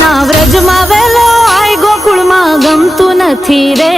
કાના વ્રજમાં વેલો આય ગોકુળમાં ગમતું નથી રે.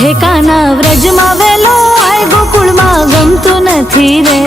હે કાના વ્રજમાં વેલો આય ગોકુળમાં ગમતું નથી રે.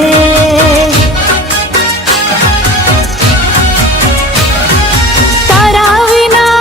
તારા વિના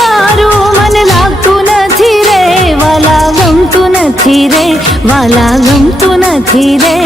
મારું મન લાગતું નથી રે. વાલા ગમતું નથી રે, વાલા ગમતું નથી રે.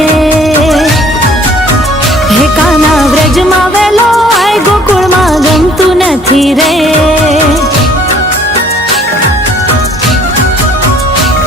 હે કાના વ્રજમાં વેલો આય ગોકુળમાં ગમતું નથી રે.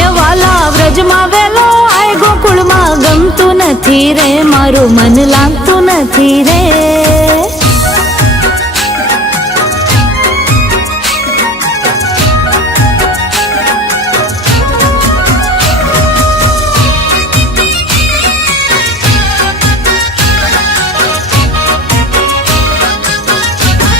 એ વાલા વ્રજમાં વેલો આય ગોકુળમાં ગમતું નથી રે. મારું મન લાગતું નથી રે.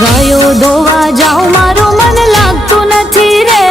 ગાયો દોવા જાઉં મારું મન લાગતું નથી રે.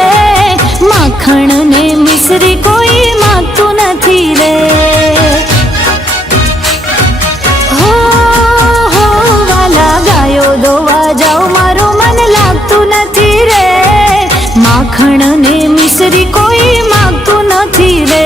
માખણ ને મિશ્રી કોઈ માગતું નથી રે. હો હો વાલા ગાયો દોવા જાઉં મારું મન લાગતું નથી રે. માખણ ને મિશ્રી કોઈ માગતું નથી રે.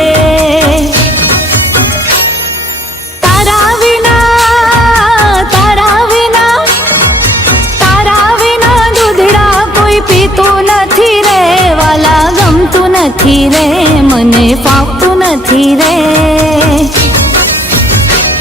નથી રે. વાલા ગમતું નથી રે, મને ફાવતું નથી રે.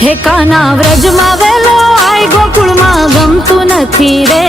હે કાના વ્રજમાં વેલો આય ગોકુળમાં ગમતું નથી રે.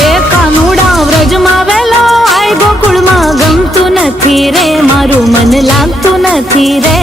એ કાનુડા વ્રજમાં વેલો આય ગોકુળમાં ગમતું નથી રે. મારું મન લાગતું નથી રે.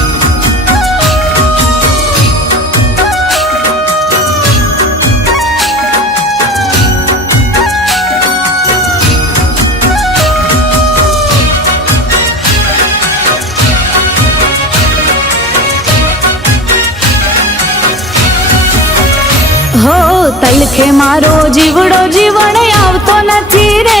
હો તલખે મારો જીવડો જીવણ આવતો નથી રે.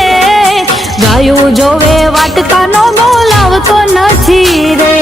ગાયો જોવે વાટકાનો મોલ આવતો નથી રે.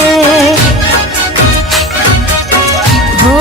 હો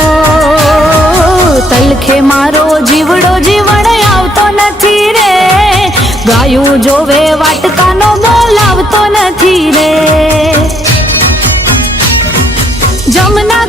તલખે મારો જીવડો જીવણ આવતો નથી રે. ગાયો જોવે વાટકાનો મોલ આવતો નથી રે. જમના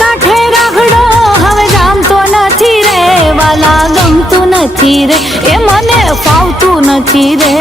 કાંઠે રાગડો હવે જામતો નથી રે. વાલા ગમતું નથી રે, એ મને ફાવતું નથી રે.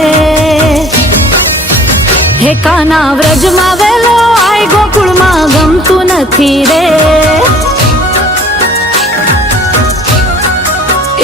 હે કાના વ્રજમાં વેલો આય ગોકુળમાં ગમતું નથી રે.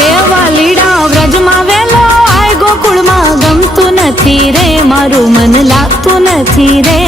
એ વાલીડા વ્રજમાં વેલો આય ગોકુળમાં ગમતું નથી રે. મારું મન લાગતું નથી રે.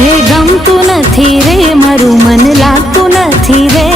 હે ગમતું નથી રે, મારું મન લાગતું નથી રે.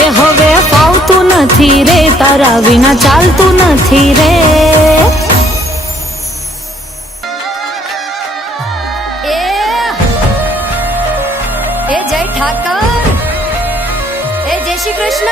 એ હવે ફાવતું નથી રે, તારા વિના ચાલતું નથી રે. એ જય ઠાકર, એ જય શ્રી કૃષ્ણ.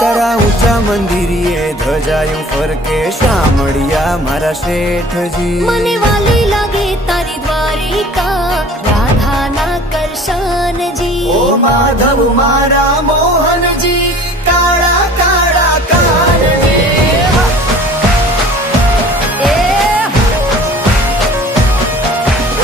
તારા ઊંચા મંદિરીએ ધજાયું ફરકે શામળિયા મારા શેઠજી. મને વાલી લાગે તારી દ્વારિકા રાધાના કરશનજી. ઓ માધવ મારા મોહનજી કાળા કાળા કાનજી.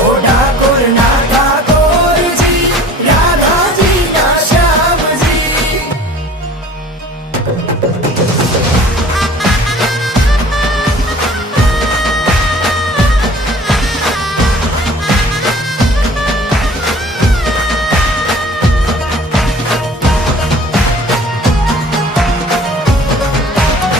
ઓ ઠાકોર ના ઠાકોરજી રાધાજી ના શ્યામજી.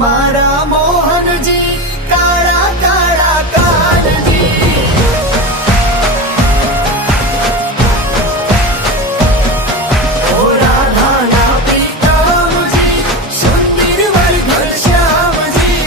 मारा मोहनजी काळा काळा कानजी ओ राधाना पीतामजी सुंदर घनश्यामजी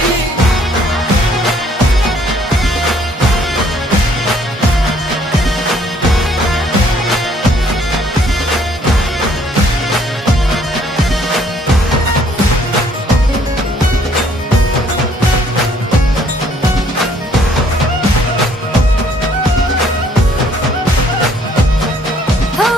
हो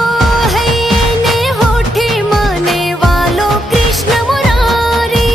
हैने होठे माने वालो कृष्ण मुरारी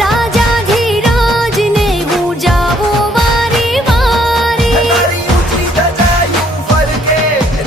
राजा धीराज ने हूँ जावो वारी वारी तारी ऊंची धजायूं फलके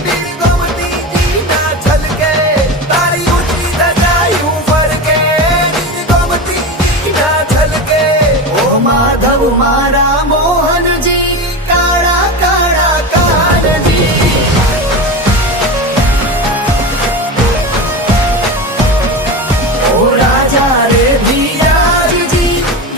निर्गोमती जी ना छलके तारी ऊंची धजायूं फलके निर्गोमती जी ना छलके ओ माधव मारा मोहनजी काळा काळा कानजी ओ राजा रे धीराजजी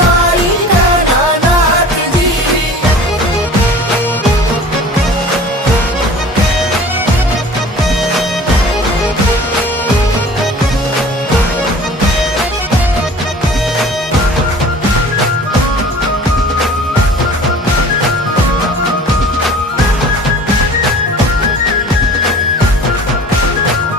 तारी नानानाथजी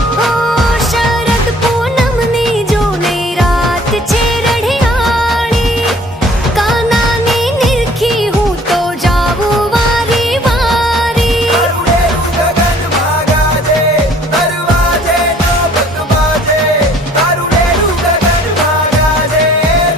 ओ शरद पूनम ने जो ने रात छे रढ़ियाળી काना ने निरखी हूँ तो जावो वारी वारी તારુડેરું ગગન ભાગાજે દરવાજે નોબત બાજે તારુડેરું ગગન ભાગાજે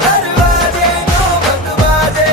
દરવાજે નોબત બાજે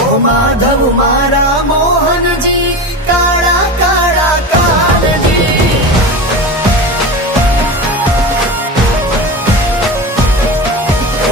ઓ માધવ મારા મોહનજી કાળા કાળા કાનજી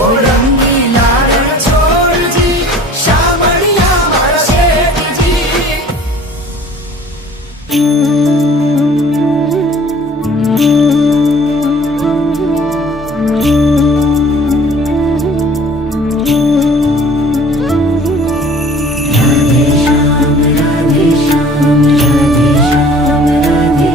ઓ રંગીલા રણછોડજી શામળિયા મારા શેઠજી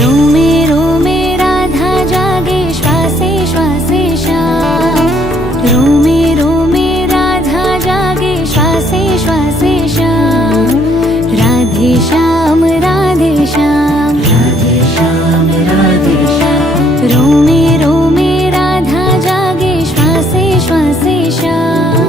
रोमे रोमे राधा जागे श्वासे श्वासे श्याम रोमे रोमे राधा जागे श्वासे श्वासे श्याम राधे श्याम राधे श्याम राधे श्याम राधे श्याम रोमे रोमे राधा जागे श्वासे श्वासे श्याम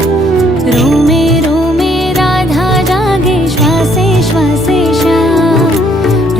रोमे रोमे राधा जागे श्वासे श्वासे श्याम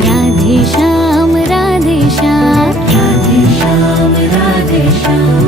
राधे श्याम राधे श्याम राधे श्याम राधे श्याम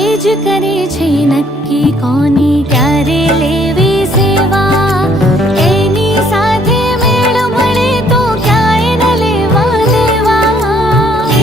એજ કરે છે નક્કી કોની ક્યારે લેવી સેવા એની સાથે મેળ મળે તો ક્યાંય ન લેવા દેવા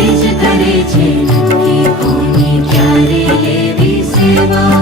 એજ કરે છે નક્કી કોની ક્યારે લેવી સેવા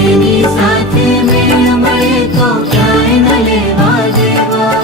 એની સાથે મેળ મળે તો ક્યાંય ન લેવા દેવા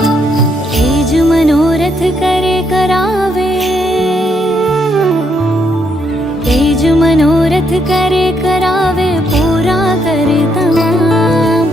એજ મનોરથ કરે કરાવે तेज मनोरथ करे करावे पूरा करे तमाम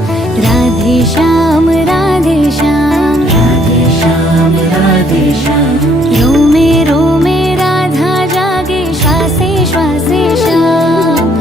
राधे श्याम राधे श्याम राधे श्याम राधे श्याम रोमे रोमे राधा जागे श्वासे श्वासे श्याम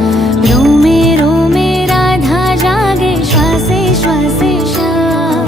रोमे रोमे राधा जागे श्वासे श्वासे श्याम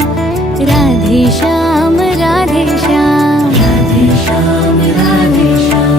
राधे श्याम राधे श्याम राधे श्याम राधे श्याम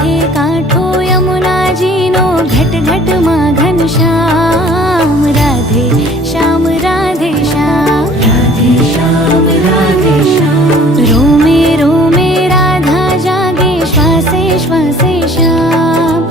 कांठे कांठो यमुनाजीनो घट घट मां घनश्याम राधे श्याम राधे श्याम राधे श्याम राधे श्याम रोमे रोमे राधा जागे श्वासे श्वासे श्याम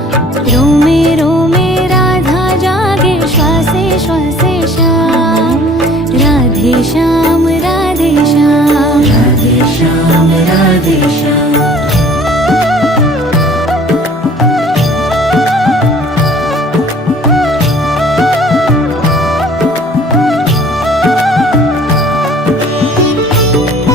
रोमे रोमे राधा जागे श्वासे श्वासे श्याम राधे श्याम राधे श्याम राधे श्याम राधे श्याम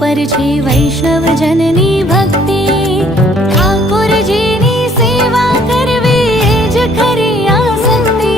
पर छे वैष्णव जननी भक्ति ठाकुर जीनी सेवा करवी ज खरी आसक्ति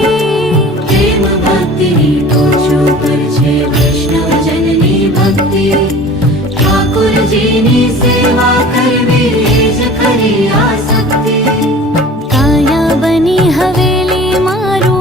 प्रेम भक्ति टोचो पर छे वैष्णव जननी भक्ति ठाकुर जीनी सेवा करवी ज खरी आसक्ति काया बनी हवेली मारू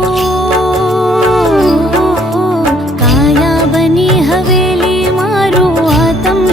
काया बनी हवेली मारू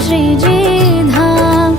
श्री जे धाम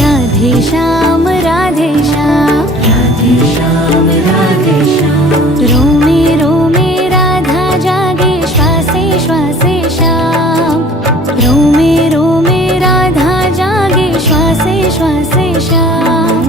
राधे श्याम राधे श्याम राधे श्याम राधे श्याम रोमे रोमे राधा जागे श्वासे श्वासे श्याम रोमे रोमे राधा जागे श्वासे श्वासे श्याम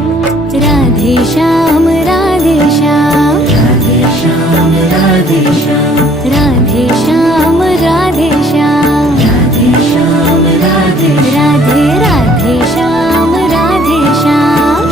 राधे श्याम राधे श्याम राधे श्याम राधे श्याम राधे श्याम राधे श्याम राधे श्याम राधे राधे राधे श्याम राधे श्याम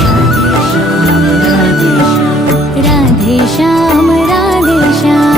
राधे श्याम राधे श्याम राधे श्याम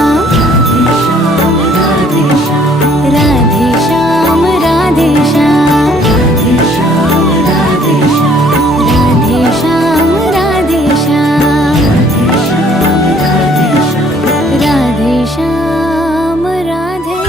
राधे श्याम राधे श्याम राधे श्याम राधे श्याम राधे श्याम राधे श्याम राधे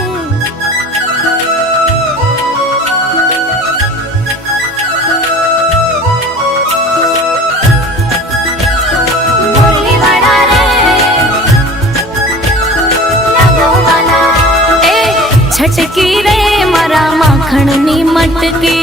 छटकी रे मारा माखणनी मटकी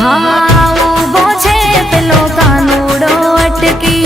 हाँ ऊभो छे पेलो कानूड़ो अटकी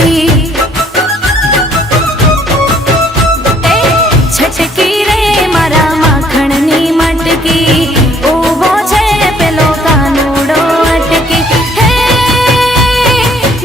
छटकी रे मारा माखणनी मटकी ऊभो छे पेलो कानूड़ो अटकी हे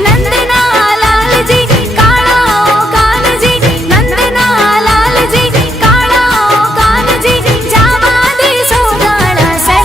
नंदना लालजी काळो कानजी नंदना लालजी काळो कानजी जावा दी सोगाड़ा से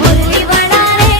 मुरली वड़ा रे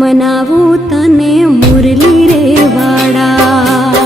મનાવું તને મુરલી રે વાડા.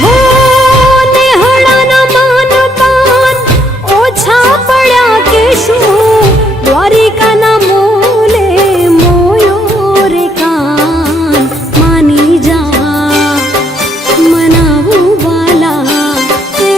હો નેહળાના માન પાન ઓછા પડ્યા કે શું, દ્વારિકાના મોલે મોયો રે કાન. માની જા મનાવું વાલા, એ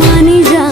માની જા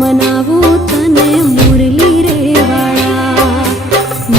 મનાવું તને મુરલી રે વાળા.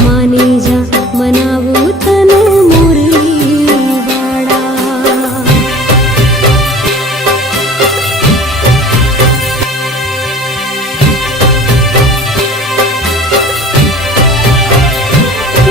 માની જા મનાવું તને મુરલી વાળા.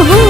હો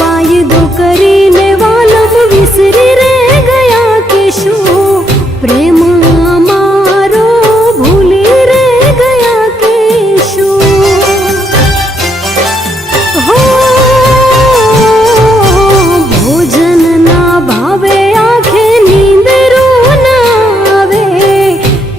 વાયદો કરીને વાલમ વિસરી રે ગયા કે શું, પ્રેમ અમારો ભૂલી રે ગયા કે શું. હો ભોજન ના ભાવે આંખે નીંદરું ના આવે,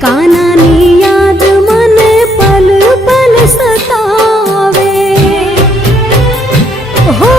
કાનાની યાદ મને પલ પલ સતાવે. હો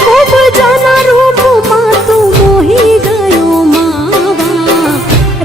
ખૂબ જાના રૂપમાં તું મોહી ગયો માવા,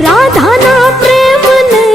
રાધાના પ્રેમને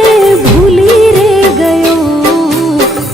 ભૂલી રે ગયો.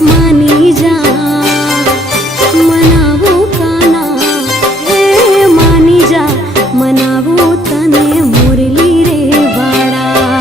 માની જા મનાવું કાના, હે માની જા મનાવું તને મુરલી રે વાળા.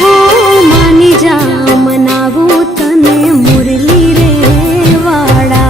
હો માની જા મનાવું તને મુરલી રે વાળા.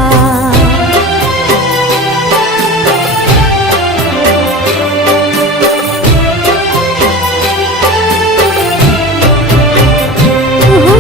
હો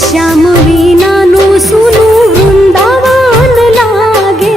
શ્યામ વિનાનું સૂનું વૃંદાવન લાગે,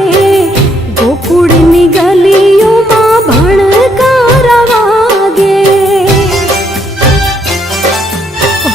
ગોકુળની ગલીઓમાં ભણકાર વાગે.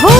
હો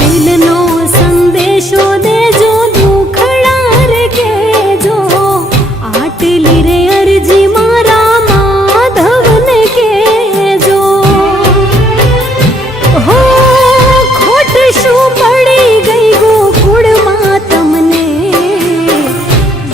દિલનો સંદેશો દેજો, દુખડા રે કેજો, આટલી રે અરજી મારા માધવને કેજો. હો ખોટ શું પડી ગઈ ગોકુળમાં તમને,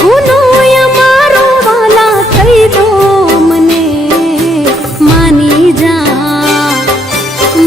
ગુનો અમારો વાલા કહી દો મને. માની જા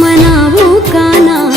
મનાવું કાના,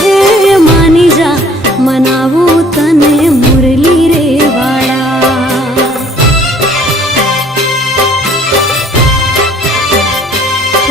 હે માની જા મનાવું તને મુરલી રે વાળા.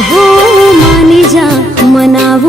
હો માની જા મનાવું